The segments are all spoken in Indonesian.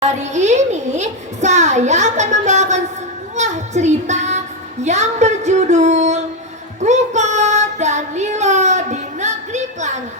Hari ini saya akan membawakan sebuah cerita yang berjudul Kuko dan Lilo di Negeri Pelangi.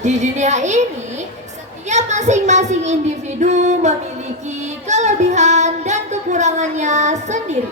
Di dunia ini, setiap masing-masing individu memiliki kelebihan dan kekurangannya sendiri.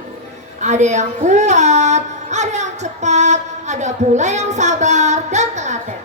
Ada yang kuat, ada yang cepat, ada pula yang sabar dan telaten.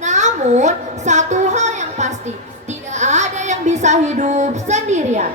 Namun, satu hal yang pasti, tidak ada yang bisa hidup sendirian.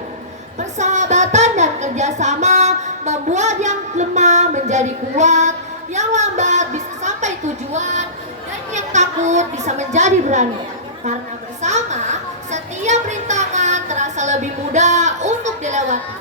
Persahabatan dan kerjasama membuat yang lemah menjadi kuat, yang lambat bisa sampai tujuan, dan yang takut bisa menjadi berani. Karena bersama, setiap rintangan terasa lebih mudah untuk dilewati.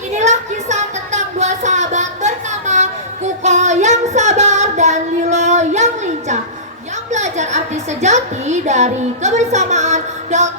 Inilah kisah tentang dua sahabat bernama Kuko yang sabar dan Lilo yang lincah, yang belajar arti sejati dari kebersamaan dan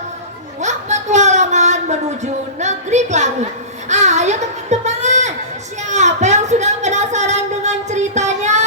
sebuah petualangan menuju negeri pelangi. Ayo teman-teman, siapa yang sudah penasaran dengan ceritanya?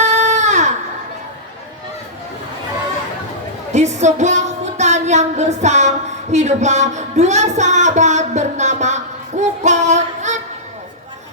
Di sebuah hutan yang gersang, hiduplah dua sahabat bernama Kuko dan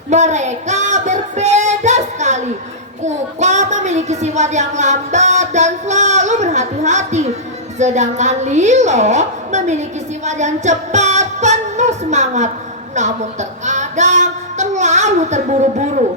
mereka berbeda sekali. Kuko memiliki sifat yang lambat dan selalu berhati-hati, sedangkan Lilo memiliki sifat yang cepat, penuh semangat, namun terkadang terlalu terburu-buru.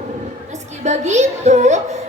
Meski begitu,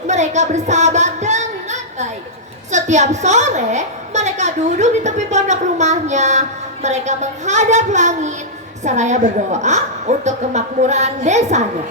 mereka bersahabat dengan baik. Setiap sore, mereka duduk di tepi pondok rumahnya. Mereka menghadap langit seraya berdoa untuk kemakmuran desanya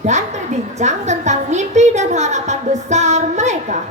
dan berbincang tentang mimpi dan harapan besar mereka.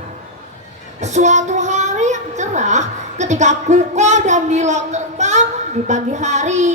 Suatu hari yang cerah, ketika Kuko dan Lilo terbang di pagi hari,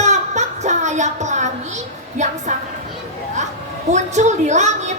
tampak cahaya pelangi yang sangat indah muncul di langit.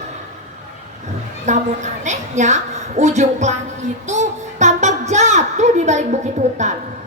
Namun anehnya, ujung pelangi itu tampak jatuh di balik bukit hutan.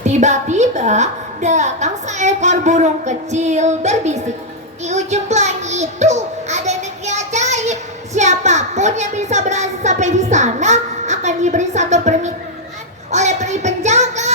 Tiba-tiba datang seekor burung kecil berbisik, "Di ujung pelangi itu ada negeri ajaib. Siapapun yang bisa berhasil sampai di sana akan diberi satu permintaan oleh peri penjaga."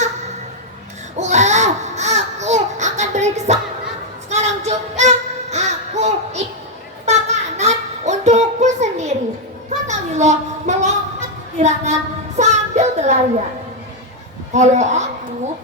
"Wah, aku akan pergi ke sana sekarang juga. Aku ingin makanan untukku sendiri," kata Lilo melompat kegirangan sambil berlarian. "Kalau aku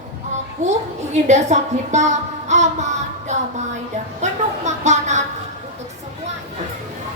ingin desa kita aman, damai, dan penuh makanan untuk semuanya,"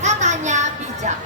katanya bijak.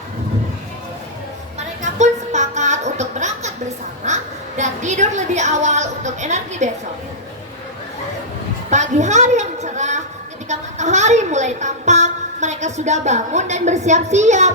Mereka pun sepakat untuk berangkat bersama dan tidur lebih awal untuk energi besok. Pagi hari yang cerah, ketika matahari mulai tampak, mereka sudah bangun dan bersiap-siap.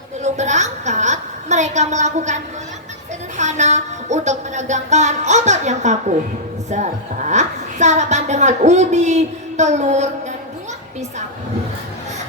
Sebelum berangkat, mereka melakukan gerakan sederhana untuk menegangkan otot yang kaku, serta sarapan dengan ubi, telur, dan buah pisang.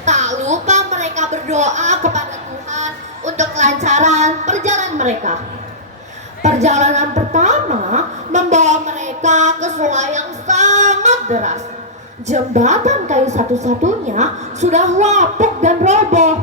Tak lupa mereka berdoa kepada Tuhan untuk kelancaran perjalanan mereka. Perjalanan pertama membawa mereka ke sungai yang sangat deras. Jembatan kayu satu-satunya sudah lapuk dan roboh.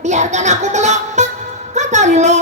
"Biarkan aku melompat," kata Lilo.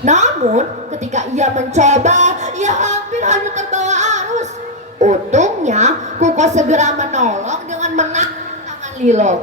Namun ketika ia mencoba, ia hampir hanyut terbawa arus. Untungnya Kuko segera menolong dengan menahan tangan Lilo.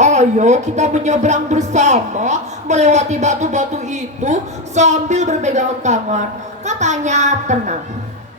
"Ayo kita menyeberang bersama melewati batu-batu itu sambil berpegangan tangan," katanya tenang.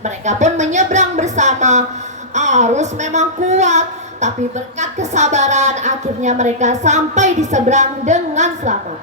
Mereka pun menyeberang bersama. Arus memang kuat, tapi berkat kesabaran akhirnya mereka sampai di seberang dengan selamat.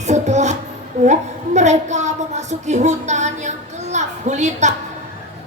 Setelah itu mereka memasuki hutan yang gelap gulita.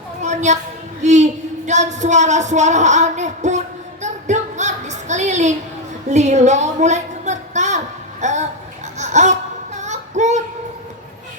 Pohonnya tinggi dan suara-suara aneh pun terdengar di sekeliling. Lilo mulai gemetar. Takut.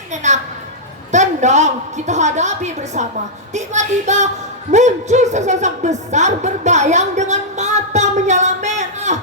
Menenang. "Tenang, kita hadapi bersama." Tiba-tiba muncul sesosok besar berbayang dengan mata menyala merah.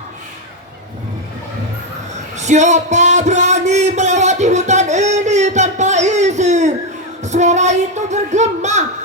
"Siapa berani melewati hutan ini tanpa izin?" Suara itu bergema.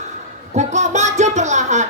Kuko maju perlahan.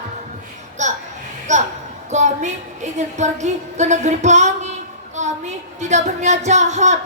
Kami ingin pergi ke negeri pelangi. Kami tidak berniat jahat."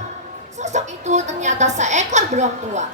Sosok itu ternyata seekor beruang tua.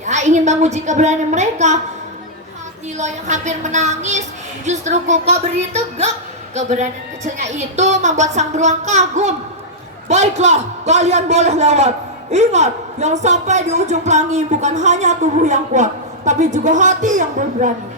Ia ingin menguji keberanian mereka. Nilo yang hampir menangis, justru Kuko berdiri tegak. Keberanian kecilnya itu membuat sang beruang kagum. Baiklah, kalian boleh lewat. Ingat, yang sampai di ujung pelangi bukan hanya tubuh yang kuat, tapi juga hati yang berberani.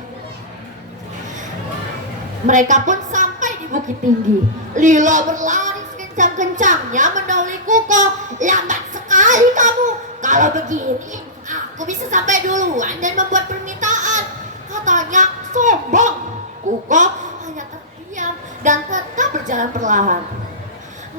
Mereka pun sampai di bukit tinggi. Lilo berlari sekencang-kencangnya mendahului Kuko. Lambat sekali kamu. Kalau begini, aku bisa sampai duluan dan membuat permintaan. Katanya sombong. Kuko hanya terdiam dan tetap berjalan perlahan.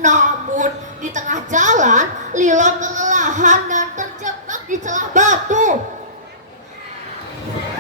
Namun di tengah jalan, Lilo kelelahan dan terjebak di celah batu.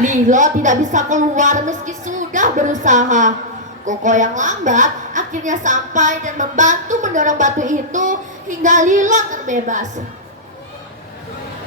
Lilo tidak bisa keluar meski sudah berusaha. Kuko yang lambat akhirnya sampai dan membantu mendorong batu itu hingga Lilo terbebas.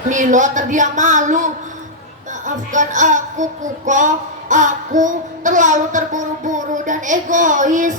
Lilo terdiam malu. Maafkan aku, Kuko. Aku terlalu terburu-buru dan egois.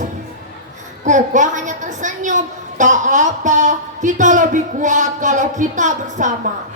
Kuko hanya tersenyum. Tak apa, kita lebih kuat kalau kita bersama.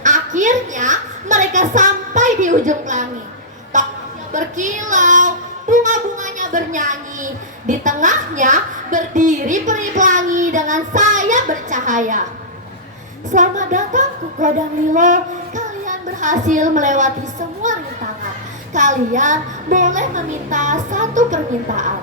Akhirnya mereka sampai di ujung pelangi. Taknya berkilau, bunga-bunganya bernyanyi. Di tengahnya berdiri peri pelangi dengan sayap bercahaya. Selamat datang Kuko dan Lilo. Kalian berhasil melewati semua rintangan. Kalian boleh meminta satu permintaan.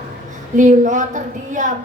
Lilo terdiam.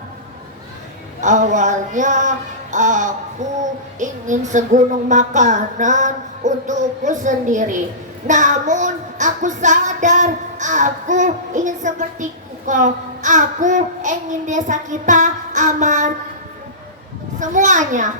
Awalnya aku ingin segunung makanan untukku sendiri. Namun aku sadar aku ingin seperti Kuko. Aku ingin desa kita aman semuanya.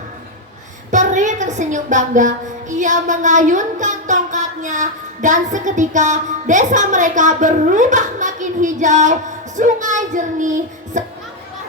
Peri tersenyum bangga. Ia mengayunkan tongkatnya dan seketika desa mereka berubah makin hijau. Sungai jernih,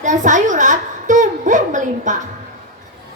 dan sayuran tumbuh melimpah.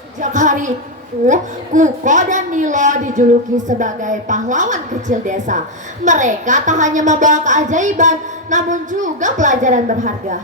Sejak hari itu, Kuko dan Lilo dijuluki sebagai pahlawan kecil desa. Mereka tak hanya membawa keajaiban, namun juga pelajaran berharga.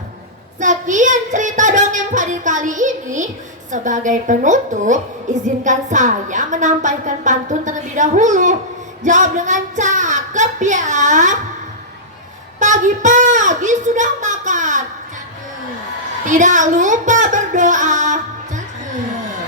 Sekian cerita dongeng Fadil kali ini. Sebagai penutup, izinkan saya menyampaikan pantun terlebih dahulu. Jawab dengan cakep ya. Pagi-pagi sudah makan. Tidak lupa berdoa.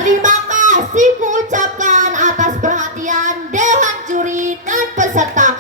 Terima kasih kuucapkan atas perhatian Dewan Juri dan peserta.